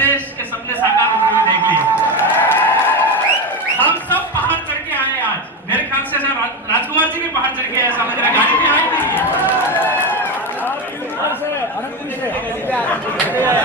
प्रदेश के सपने साकार होते हुए देख लिए। हम सब पहाड़ चढ़ के आए आज। मेरे ख्याल से राजकुमार जी भी पहाड़ चढ़ के आए, समझ रहे, गाड़ी पे आए नहीं है।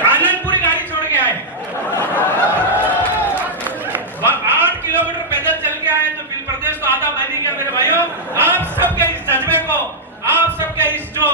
आनंदपुरी गाड़ी छोड़ के आए, 8 किलोमीटर पैदल चल के आए, तो बिल प्रदेश तो आधा बन ही गया। मेरे भाइयों, आप सबके इस जज्बे को, आप सबके इस जो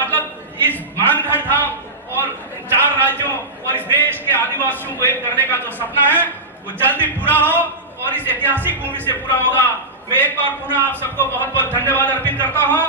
मतलब इस मानगढ़ धाम और 4 राज्यों और इस देश के आदिवासियों को एक करने का जो सपना है वो जल्दी पूरा हो और इस ऐतिहासिक भूमि से पूरा होगा। मैं एक बार पुनः आप सबको बहुत बहुत धन्यवाद अर्पित करता हूं।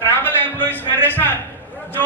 ट्राइबल एम्प्लॉइज फेडरेशन जो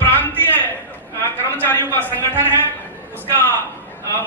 प्रांतीय कर्मचारियों का संगठन है, उसका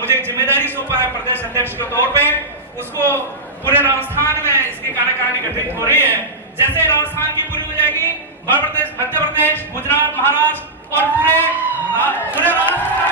मुझे जिम्मेदारी सौंपा है प्रदेश अध्यक्ष के तौर पे। उसको पूरे राजस्थान में इसकी कार्यकारिणी गठित हो रही है। जैसे राजस्थान की पूरी हो जाएगी, मध्य प्रदेश, गुजरात, महाराष्ट्र और पूरे राष्ट्र,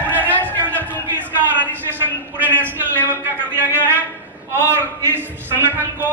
पूरे देश के अंदर चूंकि इसका रजिस्ट्रेशन पूरे नेशनल लेवल का कर दिया गया है और इस संगठन को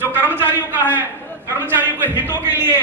जो कर्मचारियों का है, कर्मचारियों के हितों के लिए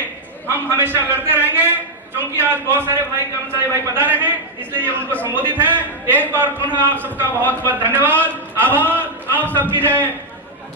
हम हमेशा लड़ते रहेंगे। क्योंकि आज बहुत सारे भाई कर्मचारी भाई पधारे हैं, इसलिए ये उनको संबोधित है। एक बार पुनः आप सबका बहुत बहुत धन्यवाद, आभार, आप सबकी जय,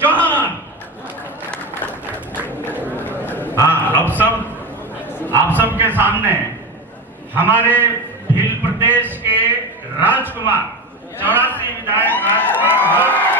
जोहार। हाँ, अब आप सबके सामने हमारे भील प्रदेश के राजकुमार 84 विधायक राजकुमार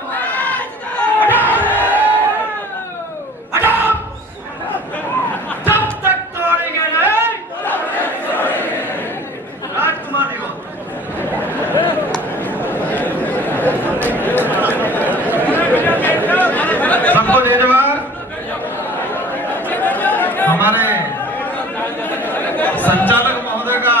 संचालक महोदय का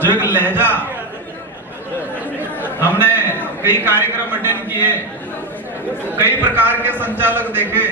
जो एक लहजा, हमने कई कार्यक्रम अटेंड किए, कई प्रकार के संचालक देखे,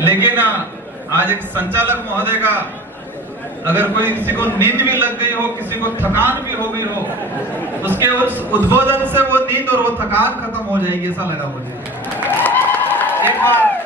लेकिन आज एक संचालक महोदय का अगर कोई किसी को नींद भी लग गई हो, किसी को थकान भी हो गई हो, उसके उस उद्बोधन से वो नींद और वो थकान खत्म हो जाएगी, ऐसा लगा मुझे। एक बार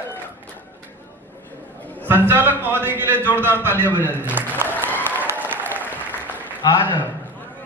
संचालक महोदय के लिए जोरदार तालियां बजा दीजिए। आज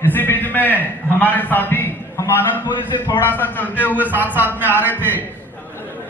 इसी बीच में हमारे साथी, हम आनंदपुरी से थोड़ा सा चलते हुए साथ साथ में आ रहे थे,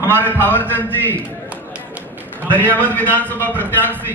हमारे थावरचंद जी दरियाबंद विधानसभा प्रत्याशी,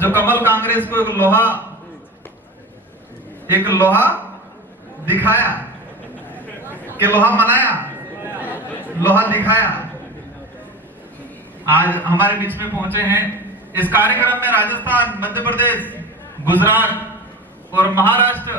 जो कमल कांग्रेस को एक लोहा दिखाया कि लोहा मनाया, लोहा दिखाया, आज हमारे बीच में पहुंचे हैं। इस कार्यक्रम में राजस्थान, मध्य प्रदेश, गुजरात और महाराष्ट्र,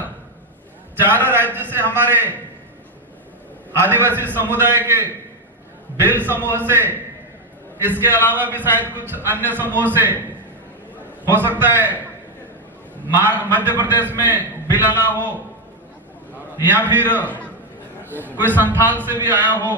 4 राज्य से हमारे आदिवासी समुदाय के भील समूह से, इसके अलावा भी शायद कुछ अन्य समूह से, हो सकता है मध्य प्रदेश में बिलाला हो या फिर कोई संथाल से भी आया हो।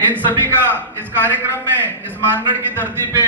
इन सभी का इस कार्यक्रम में, इस मानगढ़ की धरती पे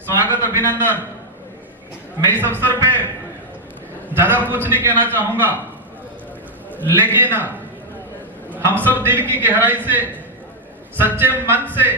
स्वागत, अभिनंदन। मैं इस अवसर पे ज्यादा कुछ नहीं कहना चाहूंगा, लेकिन हम सब दिल की गहराई से, सच्चे मन से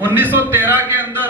1913 के अंदर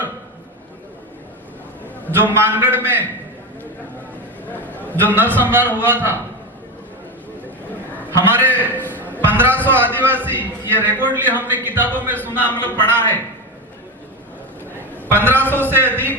जो मानगढ़ में जो नरसंहार हुआ था, हमारे 1500 आदिवासी, ये रिकॉर्डली हमने किताबों में सुना, हम लोग पढ़ा है, 1500 से अधिक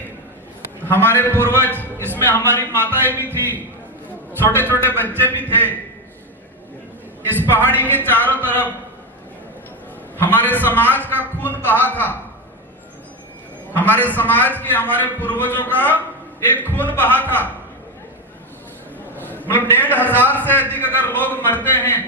हमारे पूर्वज, इसमें हमारी माताएं भी थी, छोटे छोटे बच्चे भी थे। इस पहाड़ी के चारों तरफ हमारे समाज का खून बहा था, हमारे समाज के, हमारे पूर्वजों का एक खून बहा था। मतलब 1500 से अधिक अगर लोग मरते हैं,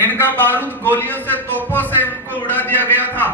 इनका बारूद गोलियों से, तोपों से उनको उड़ा दिया गया था,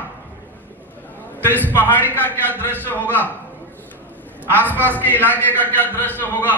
तो इस पहाड़ी का क्या दृश्य होगा, आसपास के इलाके का क्या दृश्य होगा।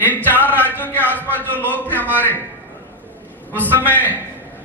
इन 4 राज्यों के आसपास जो लोग थे हमारे, उस समय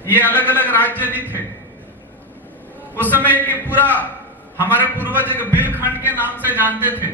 ये अलग अलग राज्य नहीं थे। उस समय के पूरा हमारे पूर्वज एक बिलखंड के नाम से जानते थे।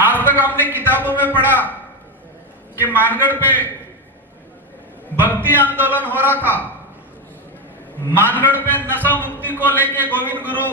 आज तक हमने किताबों में पढ़ा कि मानगढ़ पे भक्ति आंदोलन हो रहा था। मानगढ़ पे नशा मुक्ति को लेके गोविंद गुरु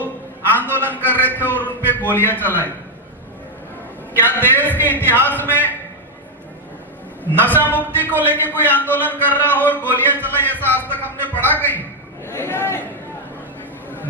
आंदोलन कर रहे थे और उन पे गोलियां चलाई। क्या देश के इतिहास में नशा मुक्ति को लेके कोई आंदोलन कर रहा हो और गोलियां चलाई, ऐसा आज तक हमने पढ़ा कहीं?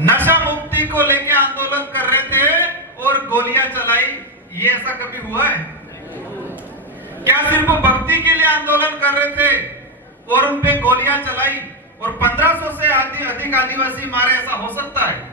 नशा मुक्ति को लेके आंदोलन कर रहे थे और गोलियां चलाई, ये ऐसा कभी हुआ है? क्या सिर्फ भक्ति के लिए आंदोलन कर रहे थे और उन पे गोलियां चलाई और 1500 से अधिक आदिवासी मारे, ऐसा हो सकता है?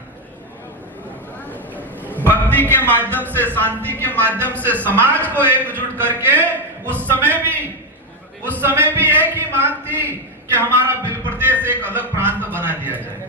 भक्ति के माध्यम से, शांति के माध्यम से समाज को एकजुट करके उस समय भी एक ही मांग थी कि हमारा बिल प्रदेश एक अलग प्रांत बना दिया जाए।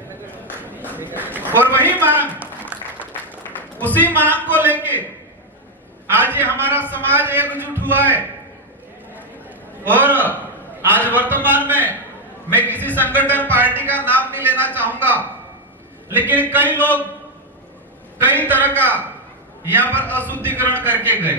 और वही मांग, उसी मांग को लेके आज ये हमारा समाज एकजुट हुआ है। और आज वर्तमान में मैं किसी संगठन पार्टी का नाम नहीं लेना चाहूंगा, लेकिन कई लोग कई तरह का यहां पर अशुद्धिकरण करके गए।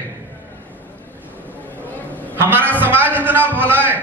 हमारा समाज इतना भोला है,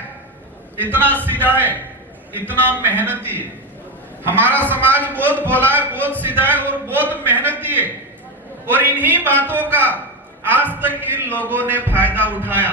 इतना सीधा है, इतना मेहनती है। हमारा समाज बहुत भोला है, बहुत सीधा है और बहुत मेहनती है। और इन्हीं बातों का आज तक इन लोगों ने फायदा उठाया।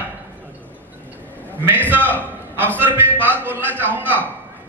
मैं इस अवसर पे एक बात बोलना चाहूंगा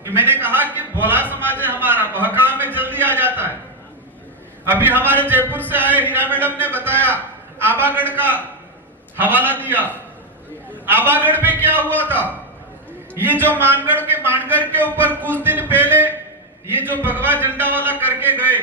कि मैंने कहा कि भोला समाज है हमारा, बहकाव में जल्दी आ जाता है। अभी हमारे जयपुर से आए हीरा मैडम ने बताया, आबागढ़ का हवाला दिया। आबागढ़ में क्या हुआ था? ये जो मानगढ़ के ऊपर कुछ दिन पहले ये जो भगवा झंडा वाला करके गए,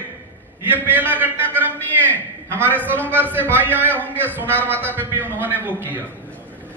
ये पहला घटनाक्रम नहीं है। हमारे सोलंबर से भाई आए होंगे, सोनार माता पे भी उन्होंने वो किया।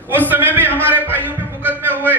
उस समय भी हमारे भाइयों पे मुकदमे हुए।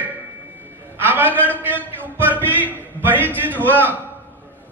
आबागढ़ के ऊपर भी वही चीज हुआ।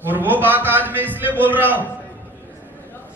और वो बात आज मैं इसलिए बोल रहा हूं,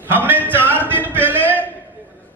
हमने 4 दिन पहले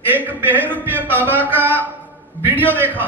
एक बेहरूपीय बाबा का वीडियो देखा।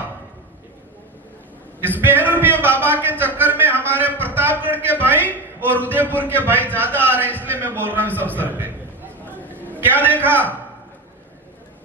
इस बेहरूपीय बाबा के चक्कर में हमारे प्रतापगढ़ के भाई और उदयपुर के भाई ज्यादा आ रहे हैं, इसलिए मैं बोल रहा हूं इस अवसर पे। क्या देखा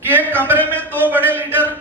कि एक कमरे में 2 बड़े लीडर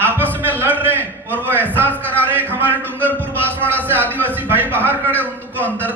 आपस में लड़ रहे हैं और वो एहसास करा रहे हैं हमारे डूंगरपुर बांसवाड़ा से आदिवासी भाई बाहर खड़े, उनको अंदर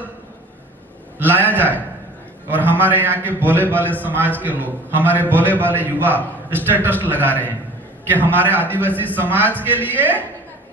लाया जाए। और हमारे यहाँ के बोले वाले समाज के लोग, हमारे बोले वाले युवा स्टेटस लगा रहे हैं कि हमारे आदिवासी समाज के लिए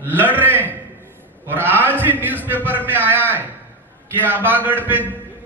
लड़ रहे हैं। और आज ही न्यूज़पेपर में आया है कि आबागढ़ पे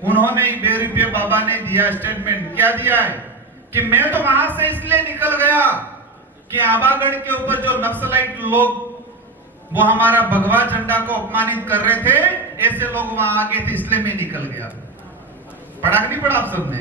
उन्होंने बेरूपीय बाबा ने दिया स्टेटमेंट। क्या दिया है कि मैं तो वहां से इसलिए निकल गया कि आबागढ़ के ऊपर जो नक्सलाइट लोग वो हमारा भगवा झंडा को अपमानित कर रहे थे, ऐसे लोग वहां आ गए थे, इसलिए मैं निकल गया। पढ़ा नहीं पढ़ा आप सबने?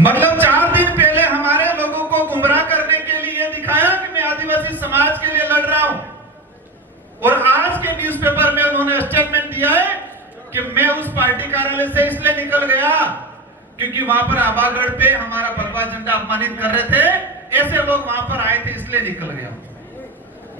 मतलब 4 दिन पहले हमारे लोगों को गुमराह करने के लिए दिखाया कि मैं आदिवासी समाज के लिए लड़ रहा हूं, और आज के न्यूज़पेपर में उन्होंने स्टेटमेंट दिया है कि मैं उस पार्टी कार्यालय से इसलिए निकल गया क्योंकि वहां पर आबागढ़ पे हमारा भगवा झंडा अपमानित कर रहे थे, ऐसे लोग वहां पर आए थे इसलिए निकल गया।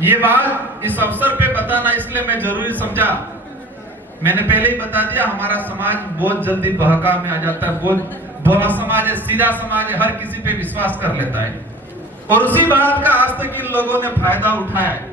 ये बात इस अवसर पे बताना इसलिए मैं जरूरी समझा। मैंने पहले ही बता दिया, हमारा समाज बहुत जल्दी बहकाव में आ जाता है, बहुत भोला समाज है, सीधा समाज है, हर किसी पे विश्वास कर लेता है। और उसी बात का आज तक इन लोगों ने फायदा उठाया है।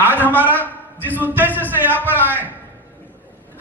आज हमारा जिस उद्देश्य से यहाँ पर आए,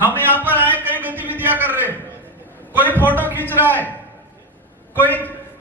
हम यहाँ पर आए कई गतिविधियां कर रहे हैं। कोई फोटो खींच रहा है, कोई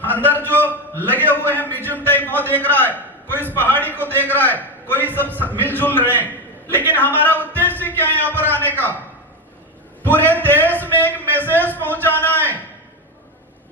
अंदर जो लगे हुए हैं म्यूजियम टाइप वो देख रहा है, कोई इस पहाड़ी को देख रहा है, कोई सब मिलजुल रहे हैं। लेकिन हमारा उद्देश्य क्या है यहाँ पर आने का? पूरे देश में एक मैसेज पहुंचाना है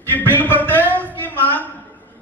कि बिल प्रदेश की मांग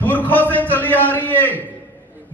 पुरखों से चली आ रही है,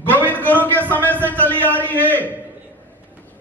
गोविंद गुरु के समय से चली आ रही है।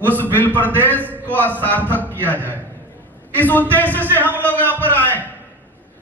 उस बिल प्रदेश को सार्थक किया जाए, इस उद्देश्य से हम लोग यहाँ पर आए।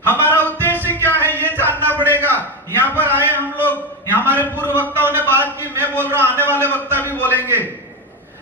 हमारा उद्देश्य क्या है ये जानना पड़ेगा। यहाँ पर आए हम लोग, हमारे पूर्व वक्ताओं ने बात की, मैं बोल रहा हूं, आने वाले वक्ता भी बोलेंगे,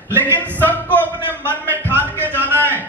लेकिन सबको अपने मन में ठान के जाना है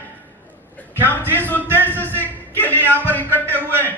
कि हम जिस उद्देश्य से के लिए यहाँ पर इकट्ठे हुए हैं,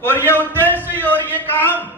और ये उद्देश्य और ये काम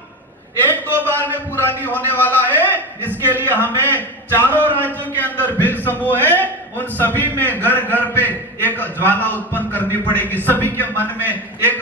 1-2 बार में पूरा नहीं होने वाला है। इसके लिए हमें चारों राज्यों के अंदर भिल समूह है, उन सभी में घर घर पे एक ज्वाला उत्पन्न करनी पड़ेगी, सभी के मन में एक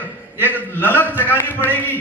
ललक जगानी पड़ेगी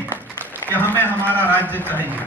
कि हमें हमारा राज्य चाहिए।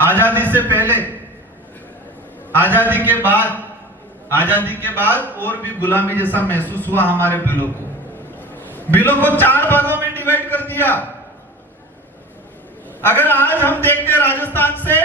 आजादी से पहले, आजादी के बाद और भी गुलामी जैसा महसूस हुआ हमारे बिलों को 4 भागों में डिवाइड कर दिया। अगर आज हम देखते हैं राजस्थान से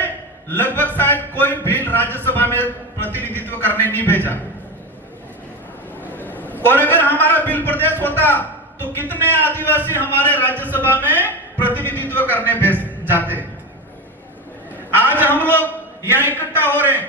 लगभग शायद कोई बिल राज्यसभा में प्रतिनिधित्व करने नहीं भेजा, और अगर हमारा बिल प्रदेश होता तो कितने आदिवासी हमारे राज्यसभा में प्रतिनिधित्व करने भेज जाते। आज हम लोग यहां इकट्ठा हो रहे हैं,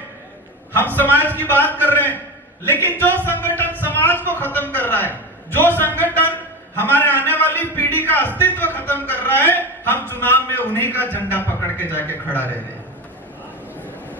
हम समाज की बात कर रहे हैं, लेकिन जो संगठन समाज को खत्म कर रहा है, जो संगठन हमारे आने वाली पीढ़ी का अस्तित्व खत्म कर रहा है, हम चुनाव में उन्हीं का झंडा पकड़ के जाके खड़ा रह रहे हैं।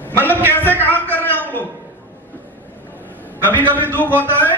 मतलब कैसे काम कर रहे हैं हम लोग। कभी कभी दुख होता है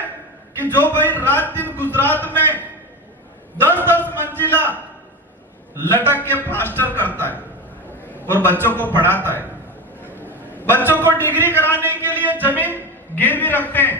कि जो भाई रात दिन गुजरात में 10-10 मंजिला लटक के प्लास्टर करता है और बच्चों को पढ़ाता है, बच्चों को डिग्री कराने के लिए जमीन गिरवी रखते हैं,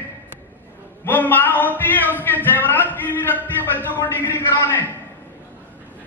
वो मां होती है उसके जेवरात गिरवी रखती है बच्चों को डिग्री कराने।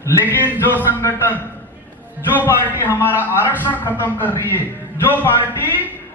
लेकिन जो संगठन, जो पार्टी हमारा आरक्षण खत्म कर रही है, जो पार्टी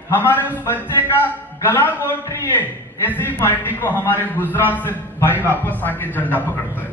हमारे उस बच्चे का गला घोट रही है, ऐसी पार्टी को हमारे गुजरात से भाई वापस आके झंडा पकड़ता है।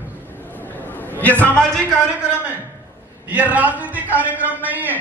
ये सामाजिक कार्यक्रम है, ये राजनीतिक कार्यक्रम नहीं है।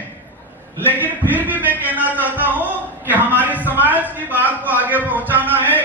लेकिन फिर भी मैं कहना चाहता हूं कि हमारे समाज की बात को आगे पहुंचाना है।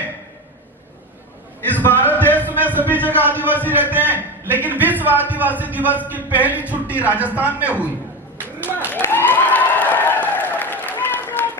इस भारत देश में सभी जगह आदिवासी रहते हैं, लेकिन विश्व आदिवासी दिवस की पहली छुट्टी राजस्थान में हुई।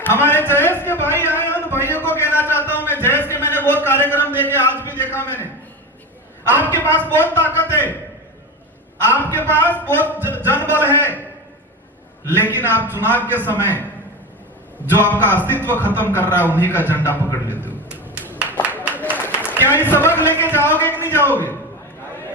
हमारे जयेश के भाई आए, उन भाइयों को कहना चाहता हूं मैं, जयेश के मैंने बहुत कार्यक्रम देखे, आज भी देखा मैंने। आपके पास बहुत ताकत है, आपके पास बहुत जनबल है, लेकिन आप चुनाव के समय जो आपका अस्तित्व खत्म कर रहा है उन्हीं का झंडा पकड़ लेते हो। क्या ये सबक लेके जाओगे कि नहीं जाओगे?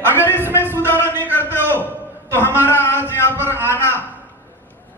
अगर इसमें सुधार नहीं करते हो तो हमारा आज यहां पर आना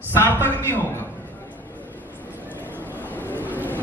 सार्थक नहीं होगा।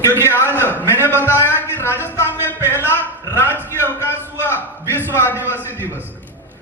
क्योंकि आज मैंने बताया कि राजस्थान में पहला राजकीय अवकाश हुआ विश्व आदिवासी दिवस।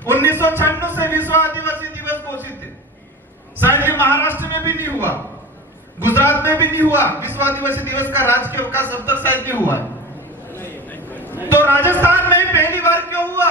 1996 से विश्व आदिवासी दिवस घोषित थे। शायद ये महाराष्ट्र में भी नहीं हुआ, गुजरात में भी नहीं हुआ, विश्व आदिवासी दिवस का राजकीय अवकाश अब तक शायद नहीं हुआ। तो राजस्थान में पहली बार क्यों हुआ?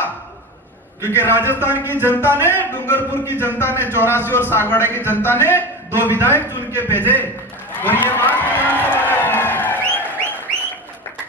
क्योंकि राजस्थान की जनता ने, डूंगरपुर की जनता ने, 84 और सागवाड़ा की जनता ने 2 विधायक चुन के भेजे, और ये बात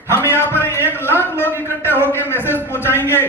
हम यहाँ पर 1 लाख लोग इकट्ठे होकर मैसेज पहुंचाएंगे,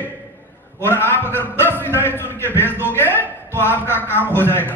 और आप अगर 10 विधायक चुन के भेज दोगे तो आपका काम हो जाएगा।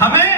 हमें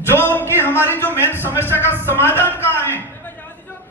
जो उनकी, हमारी जो मेन समस्या का समाधान कहां है,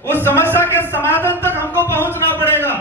उस समस्या के समाधान तक हमको पहुंचना पड़ेगा।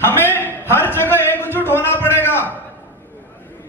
हमें हर जगह एकजुट होना पड़ेगा।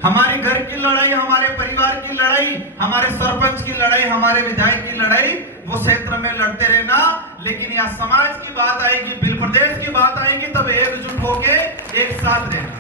हमारी घर की लड़ाई, हमारे परिवार की लड़ाई, हमारे सरपंच की लड़ाई, हमारे विधायक की लड़ाई, वो क्षेत्र में लड़ते रहना, लेकिन यहाँ समाज की बात आएगी, बिल प्रदेश की बात आएगी, तब एकजुट होके एक साथ रहना।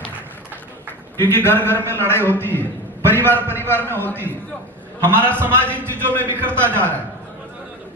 क्योंकि घर घर में लड़ाई होती है, परिवार परिवार में होती है, हमारा समाज इन चीजों में बिखरता जा रहा है।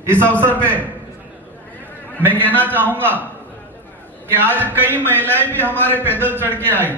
इस अवसर पे मैं कहना चाहूंगा कि आज कई महिलाएं भी हमारे पैदल चढ़ के आई।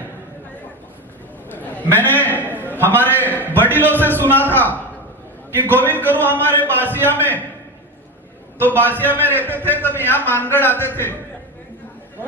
मैंने हमारे वडीलों से सुना था कि गोविंद गुरु हमारे बासिया में, तो बासिया में रहते थे, तब यहाँ मानगढ़ आते थे।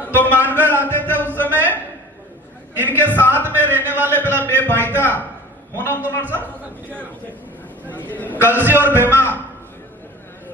तो मानगढ़ आते थे उस समय, इनके साथ में रहने वाले पहला बे भाई था, हो नाम तुम्हारा साहब, कलसी और भेमा,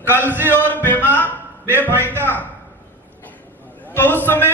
कलसी और भेमा बे भाई था। तो उस समय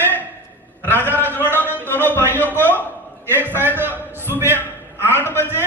राजा रजवाड़ा ने दोनों भाइयों को एक शायद सुबह 8 बजे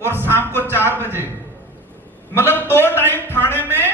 और शाम को 4 बजे, मतलब 2 टाइम थाने में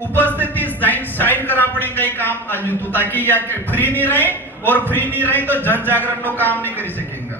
उपस्थिति साइन करा पड़ी कई काम अंजुतु, ताकि या फ्री नहीं रही, और फ्री नहीं रही तो जन जागरण लोग काम नहीं कर सकेंगे।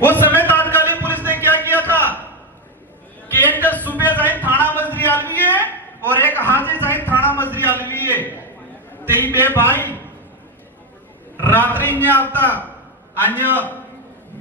उस समय तात्कालिक पुलिस ने क्या किया था कि एक सुबह जाए थाना मजरी आलवी है और एक हाजे जाए थाना मजरी आलवी है, ते बे भाई रात्री में आता अन्य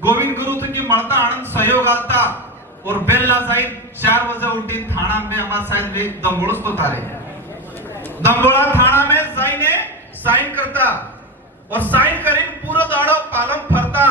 गोविंद गुरु की मळता आनंद सहयोग आता और बेल्ला जाईन 4 वाजे उठीन थाना में हमारा शायद वे दंबोळच तो तारे दंबोळा थाना में जाईने साइन करता और साइन करीन पूरा दाड़ो पालम फरता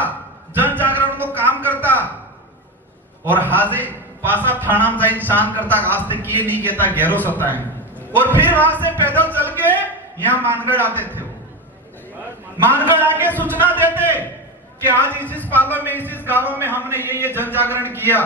जन जागरण को काम करता और हाजे पासा थाना में जाइन शान करता आज तक किए नहीं कहता गहरो सता है और फिर वहां से पैदल चल के यहाँ मानगढ़ आते थे। मानगढ़ आके सूचना देते कि आज इस पालम में इस गांव में हमने ये जन जागरण किया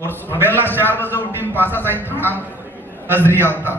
और बेला 4 बजे उठीन पासा साइन थाना हजरी आता।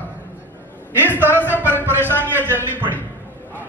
इस तरह से परेशानियां झेलनी पड़ी।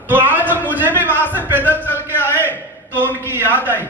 तो आज मुझे भी वहां से पैदल चल के आए तो उनकी याद आई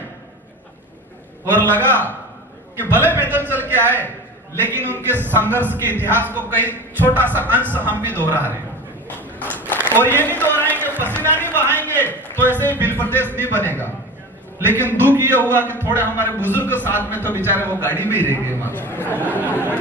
और लगा कि भले पैदल चल के आए लेकिन उनके संघर्ष के इतिहास को कई छोटा सा अंश हम भी दोहरा रहे हैं। और ये नहीं दोहराएंगे, पसीना नहीं बहाएंगे तो ऐसे ही बिल प्रदेश नहीं बनेगा। लेकिन दुख ये हुआ कि थोड़े हमारे बुजुर्ग के साथ में तो बेचारे वो गाड़ी में ही रह गए,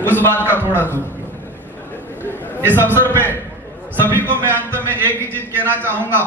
उस बात का थोड़ा दुख। इस अवसर पे सभी को मैं अंत में एक ही चीज कहना चाहूंगा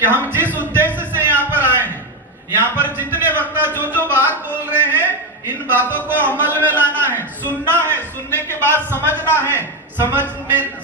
कि हम जिस उद्देश्य से यहाँ पर आए हैं, यहाँ पर जितने वक्ता जो बात बोल रहे हैं इन बातों को अमल में लाना है, सुनना है, सुनने के बाद समझना है,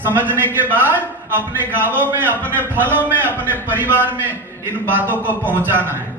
समझने के बाद अपने गांवों में, अपने फलों में, अपने परिवार में इन बातों को पहुंचाना है।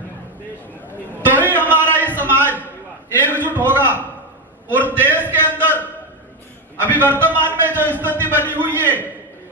तो ही हमारा ये समाज एकजुट होगा और देश के अंदर अभी वर्तमान में जो स्थिति बनी हुई है,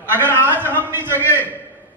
अगर आज हम नहीं जगे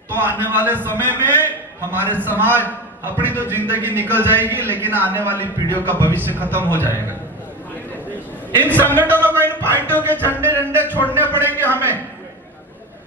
तो आने वाले समय में हमारे समाज अपनी तो जिंदगी निकल जाएगी लेकिन आने वाली पीढ़ियों का भविष्य खत्म हो जाएगा। इन संगठनों को, इन पार्टियों के झंडे झंडे छोड़ने पड़ेंगे, हमें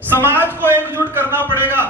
समाज को एकजुट करना पड़ेगा।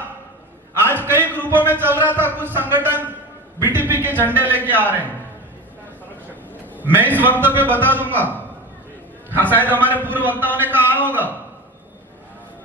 आज कई ग्रुपों में चल रहा था, कुछ संगठन बीटीपी के झंडे लेके आ रहे हैं। मैं इस वक्त पे बता दूंगा, हाँ शायद हमारे पूर्व वक्ताओं ने कहा होगा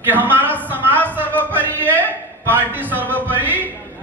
कि हमारा समाज सर्वोपरि है, पार्टी सर्वोपरि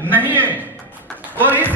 नहीं है। और इस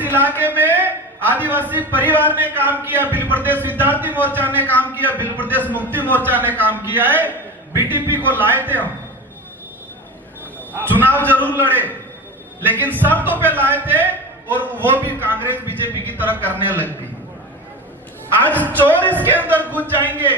इलाके में आदिवासी परिवार ने काम किया, बिल प्रदेश विद्यार्थी मोर्चा ने काम किया, बिल प्रदेश मुक्ति मोर्चा ने काम किया है। बीटीपी को लाए थे हम, चुनाव जरूर लड़े लेकिन शर्तों पे लाए थे और वो भी कांग्रेस बीजेपी की तरह करने लग गई। आज चोर इसके अंदर घुस जाएंगे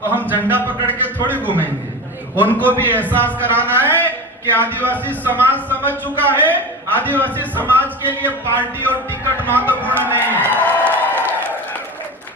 तो हम झंडा पकड़ के थोड़ी घूमेंगे। उनको भी एहसास कराना है कि आदिवासी समाज समझ चुका है, आदिवासी समाज के लिए पार्टी और टिकट महत्वपूर्ण नहीं है।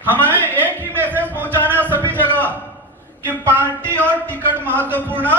हमें एक ही मैसेज पहुंचाना है सभी जगह कि पार्टी और टिकट महत्वपूर्ण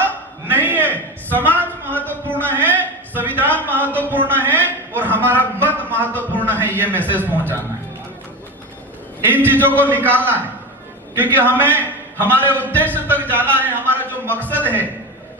नहीं है, समाज महत्वपूर्ण है, संविधान महत्वपूर्ण है और हमारा मत महत्वपूर्ण है। ये मैसेज पहुंचाना है, इन चीजों को निकालना है क्योंकि हमें हमारे उद्देश्य तक जाना है। हमारा जो मकसद है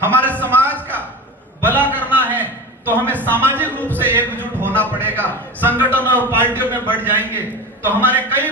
हमारे समाज का भला करना है तो हमें सामाजिक रूप से एकजुट होना पड़ेगा। संगठन और पार्टियों में बढ़ जाएंगे तो हमारे कई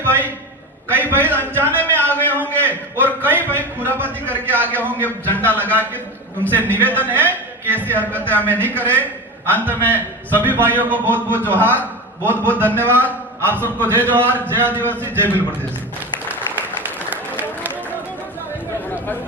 भाई अनजाने में आ गए होंगे और कई भाई खुरापती करके आगे होंगे झंडा लगा के। उनसे निवेदन है कि ऐसी हरकतें हमें नहीं करें। अंत में सभी भाइयों को बहुत बहुत जोहार, बहुत बहुत धन्यवाद। आप सबको जय जोहार, जय आदिवासी, जय बिल प्रदेश।